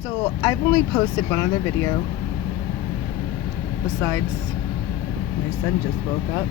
So I've only posted one other video besides my son just woke up.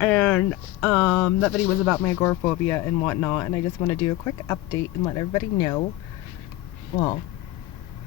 And that video was about my agoraphobia and whatnot, and I just want to do a quick update and let everybody know, well,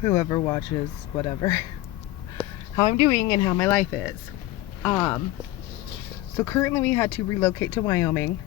whoever watches, whatever, how I'm doing and how my life is. So currently we had to relocate to Wyoming.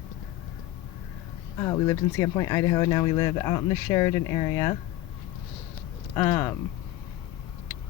We lived in Sandpoint, Idaho, and now we live out in the Sheridan area.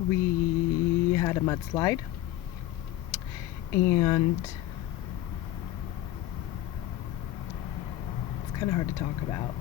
We had a mudslide, and it's kind of hard to talk about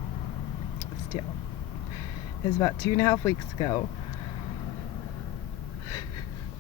still. It was about 2.5 weeks ago,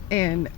and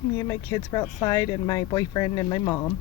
me and my kids were outside, and my boyfriend and my mom,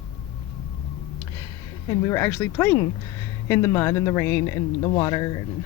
and we were actually playing in the mud and the rain and the water and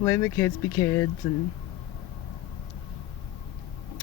letting the kids be kids and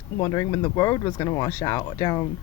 wondering when the road was going to wash out down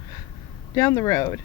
the road,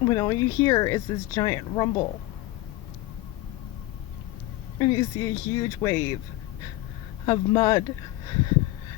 when all you hear is this giant rumble and you see a huge wave of mud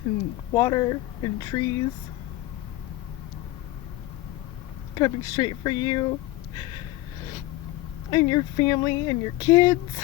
and water and trees coming straight for you and your family and your kids.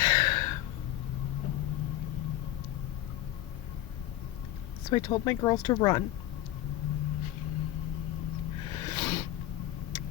So I told my girls to run.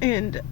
And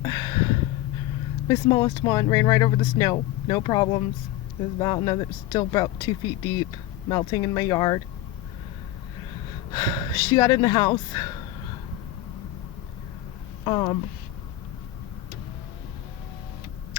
my smallest one ran right over the snow. No problems. It was still about 2 feet deep, melting in my yard. She got in the house.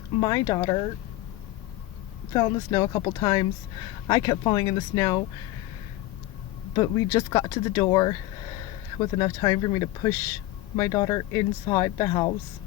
My daughter fell in the snow a couple times. I kept falling in the snow, but we just got to the door with enough time for me to push my daughter inside the house.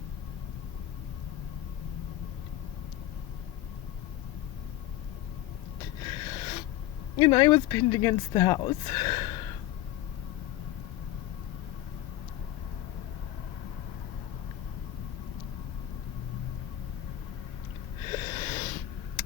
And I was pinned against the house.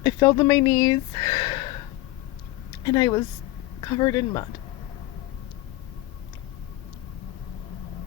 I fell to my knees, and I was covered in mud.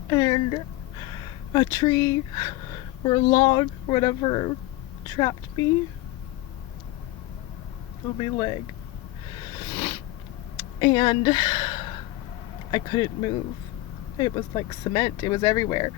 And a tree or a log or whatever trapped me on my leg. And I couldn't move. It was like cement. It was everywhere.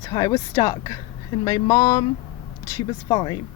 So I was stuck. And my mom, she was fine.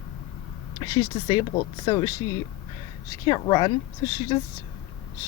She's disabled, so she can't run. So she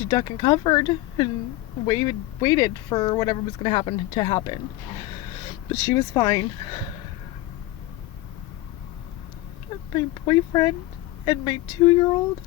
ducked and covered and waited for whatever was gonna happen to happen. But she was fine. My boyfriend and my 2-year-old,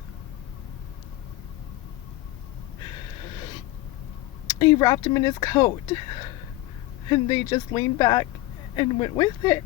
he wrapped him in his coat, and they just leaned back and went with it.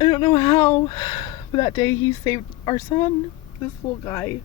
I don't know how, but that day he saved our son, this little guy.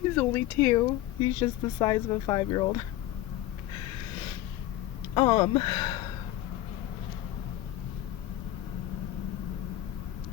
He's only 2. He's just the size of a 5-year-old.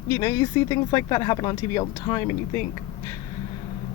You know, you see things like that happen on TV all the time, and you think,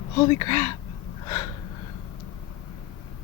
holy crap.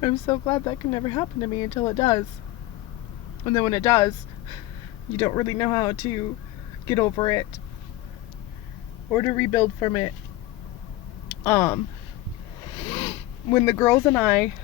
I'm so glad that can never happen to me until it does. And then when it does, you don't really know how to get over it or to rebuild from it. When the girls and I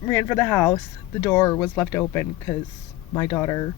ran for the house, the door was left open because my daughter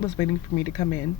was waiting for me to come in.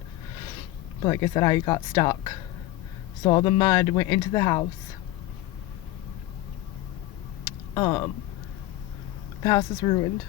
But like I said, I got stuck. So all the mud went into the house. The house is ruined.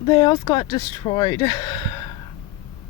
The house got destroyed.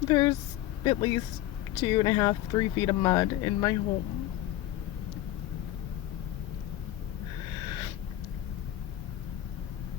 There's at least 2.5, 3 feet of mud in my home.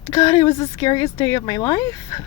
God, it was the scariest day of my life.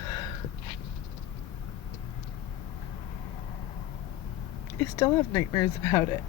I still have nightmares about it.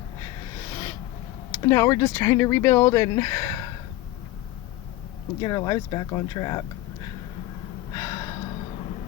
Now we're just trying to rebuild and get our lives back on track.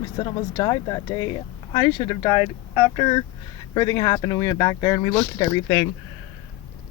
My son almost died that day. I should have died after everything happened, and we went back there and we looked at everything.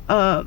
There's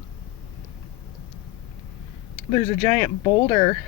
a giant boulder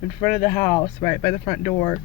in front of the house, right by the front door,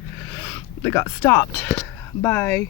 that got stopped by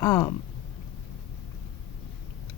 a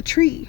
tree.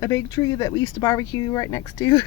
A big tree that we used to barbecue right next to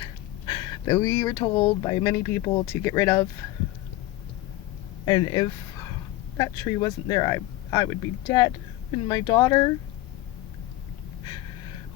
that we were told by many people to get rid of. And if that tree wasn't there, I would be dead. And my daughter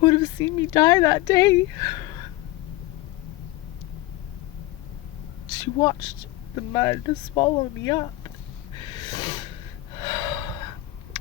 would have seen me die that day. She watched the mud swallow me up.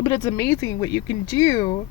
But it's amazing what you can do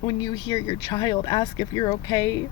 when you hear your child ask if you're okay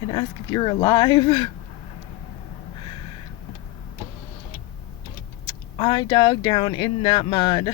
and ask if you're alive. I dug down in that mud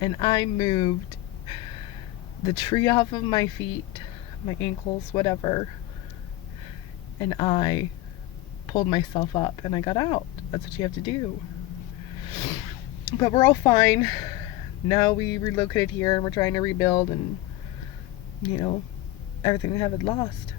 and I moved the tree off of my feet, my ankles, whatever, and I pulled myself up and I got out. That's what you have to do. But we're all fine. Now we relocated here and we're trying to rebuild, and everything we have had lost.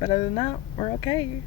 But other than that, we're okay.